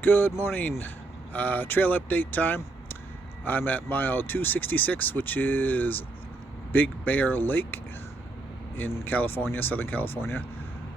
Good morning. Trail update time. I'm at mile 266, which is Big Bear Lake in California, Southern California.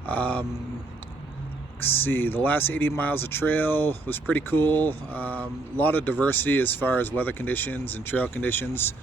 Let's see, the last 80 miles of trail was pretty cool. A lot of diversity as far as weather conditions and trail conditions.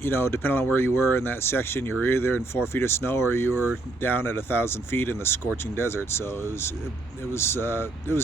You know, depending on where you were in that section, you were either in 4 feet of snow or you were down at 1,000 feet in the scorching desert. So it was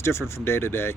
different from day to day.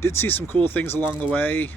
Did see some cool things along the way.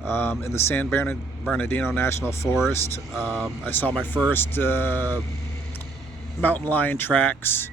In the San Bernardino National Forest, I saw my first mountain lion tracks.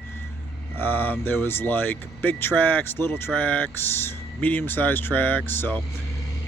There was like big tracks, little tracks, medium-sized tracks. So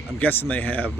I'm guessing they have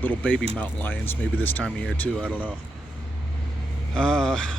little baby mountain lions maybe this time of year too, I don't know.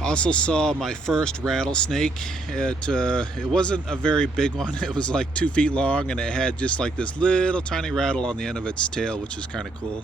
Also saw my first rattlesnake. It wasn't a very big one. It was like 2 feet long and it had just like this little tiny rattle on the end of its tail, which is kind of cool.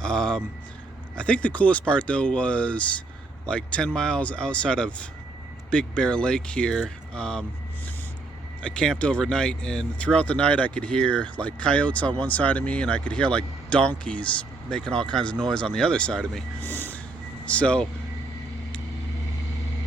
I think the coolest part though was like 10 miles outside of Big Bear Lake here. I camped overnight, and throughout the night I could hear like coyotes on one side of me, and I could hear like donkeys making all kinds of noise on the other side of me. So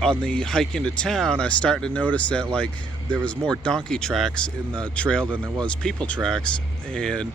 on the hike into town, I started to notice that like there was more donkey tracks in the trail than there was people tracks, and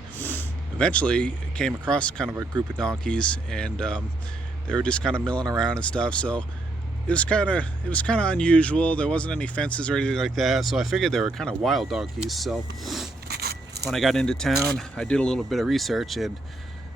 eventually came across kind of a group of donkeys, and they were just kind of milling around and stuff. So it was kind of unusual. There wasn't any fences or anything like that, so I figured they were kind of wild donkeys. So when I got into town, I did a little bit of research, and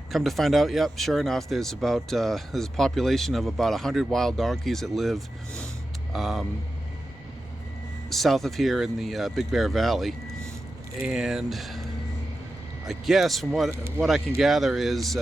come to find out, yep, sure enough, there's a population of about 100 wild donkeys that live south of here in the Big Bear Valley. And I guess from what I can gather is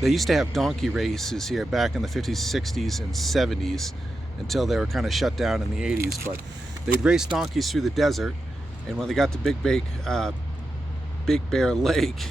they used to have donkey races here back in the 50s, 60s, and 70s until they were kind of shut down in the 80s. But they'd race donkeys through the desert, and when they got to Big Bear Lake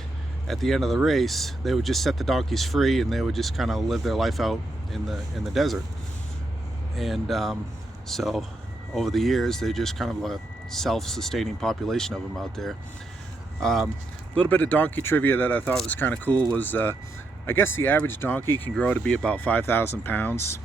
at the end of the race, they would just set the donkeys free, and they would just kind of live their life out in the desert. And so over the years, they're just kind of a self-sustaining population of them out there. A little bit of donkey trivia that I thought was kind of cool was I guess the average donkey can grow to be about 5,000 pounds.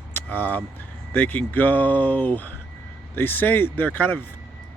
They can go, they say they're kind of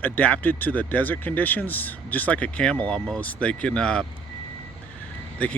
adapted to the desert conditions, just like a camel almost. They can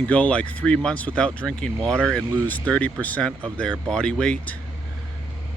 go like 3 months without drinking water and lose 30% of their body weight.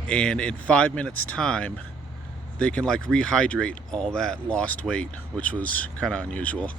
And in 5 minutes time, they can like rehydrate all that lost weight, which was kind of unusual.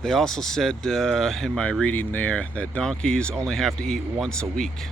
They also said in my reading there that donkeys only have to eat once a week,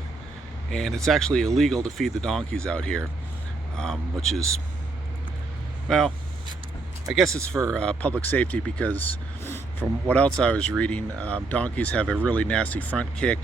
and it's actually illegal to feed the donkeys out here, which is, well, I guess it's for public safety, because from what else I was reading, donkeys have a really nasty front kick,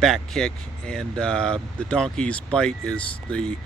back kick, and the donkey's bite is the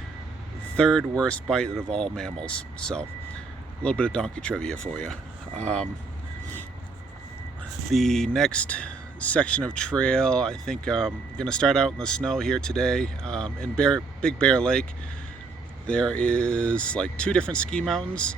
third worst bite of all mammals. So a little bit of donkey trivia for you. The next section of trail, I think I'm gonna start out in the snow here today. In Big Bear Lake, there is like 2 different ski mountains.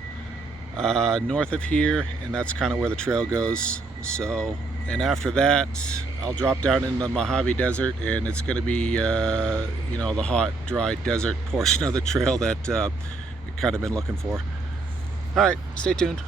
north of here, and that's kind of where the trail goes. So, and after that I'll drop down in the Mojave Desert, and it's going to be you know, the hot, dry desert portion of the trail that I've kind of been looking for. All right, stay tuned.